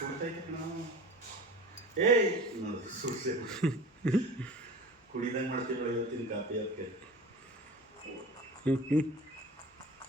ಸುಡ್ತೈತೆ ಕಣ ಏಯ್ ನೋಡಿ ಸುಡ್ಸೆ ಕುಡಿದಂಗೆ ಮಾಡ್ತೀವಿ ಇವತ್ತಿನ ಕಾಪಿ ಅದಕ್ಕೆ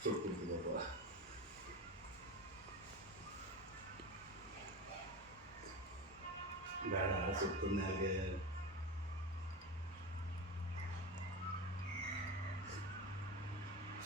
ಸುಡ್ಕೊಡ್ತೀವಪ್ಪ ಬೇಡ ಸುಡ್ತದ ಮ್ಯಾಗೆ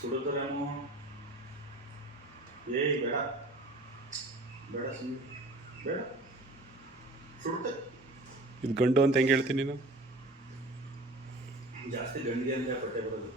ಸುಡುತ್ತರಾಮು ಏಯ್ ಬೇಡ ಬೇಡ ಸುಮ್ಮನೆ ಬೇಡ ಸುಡುತ್ತೆ ಇದು ಗಂಡು ಅಂತ ಹೆಂಗೆ ಹೇಳ್ತೀನಿ ನೀನು ಜಾಸ್ತಿ ಗಂಡಿಗೆ ಅಂತ ಪಟ್ಟೆ ಬರೋದು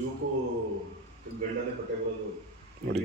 ಇವಕ್ಕೂ ಗಂಡನೇ ಪಟ್ಟೆ ಬರೋದು ನೋಡಿ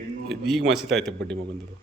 ಈಗ ಮಸಿತಾ ಐತೆ ಬಡ್ಡಿ ಮಗಂದು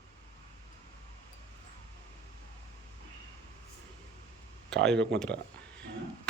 ಕಾಯ್ಬೇಕು ಮಾತ್ರ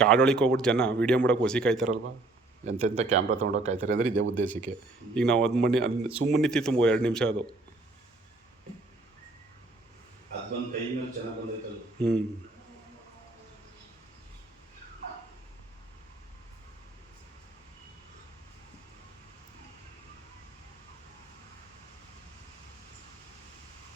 ಕಾಡೊಳಿಗೆ ಹೋಗ್ಬಿಟ್ಟು ಜನ ವೀಡಿಯೋ ಮಾಡೋಕೆ ಹೊಸಿ ಕಾಯ್ತಾರಲ್ವ ಎಂತೆಂಥ ಕ್ಯಾಮ್ರಾ ತೊಗೊಂಡೋಗಿ ಕಾಯ್ತಾರೆ ಅಂದರೆ ಇದೇ ಉದ್ದೇಶಕ್ಕೆ ಈಗ ನಾವು ಅದು ಸುಮ್ಮನೆ ನಿಂತಿತ್ತು 2 ನಿಮಿಷ ಅದು ಕೈ ಮೇಲೆ ಚೆನ್ನಾಗಿ ಬಂದೈತಲ್ಲ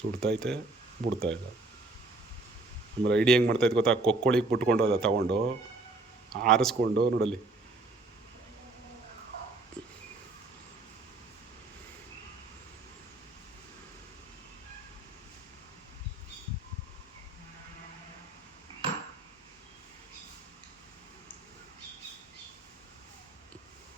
ಸುಡ್ತೈತೆ ಬಿಡ್ತಾ ಇಲ್ಲ ಆಮೇಲೆ ಐಡಿ ಹೆಂಗೆ ಮಾಡ್ತಾಯಿತ್ತು ಗೊತ್ತಾ ಕೊಕ್ಕೋಳಿಗೆ ಬಿಟ್ಕೊಂಡು ಅದ ತಗೊಂಡು ಆರಿಸ್ಕೊಂಡು ನೋಡಲ್ಲಿ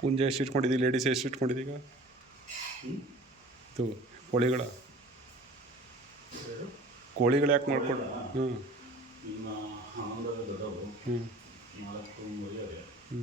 ಕುಂಜ ಎಷ್ಟು ಇಟ್ಕೊಂಡಿದ್ದೀವಿ ಲೇಡೀಸ್ ಎಷ್ಟು ಇಟ್ಕೊಂಡಿದ್ದೀಗ ಇದು ಕೋಳಿಗಳು ಯಾಕೆ ಮಾಡ್ಕೊಂಡು ಹ್ಞೂ ಹ್ಞೂ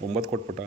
9 ಕೊಟ್ಬಿಟ್ಟ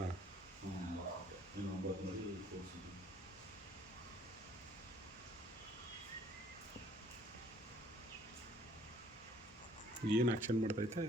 ಏನು ಆ್ಯಕ್ಷನ್ ಮಾಡ್ತೈತೆ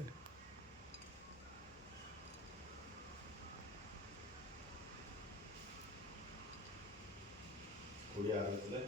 ಕುಡಿ ಆಗುತ್ತೆ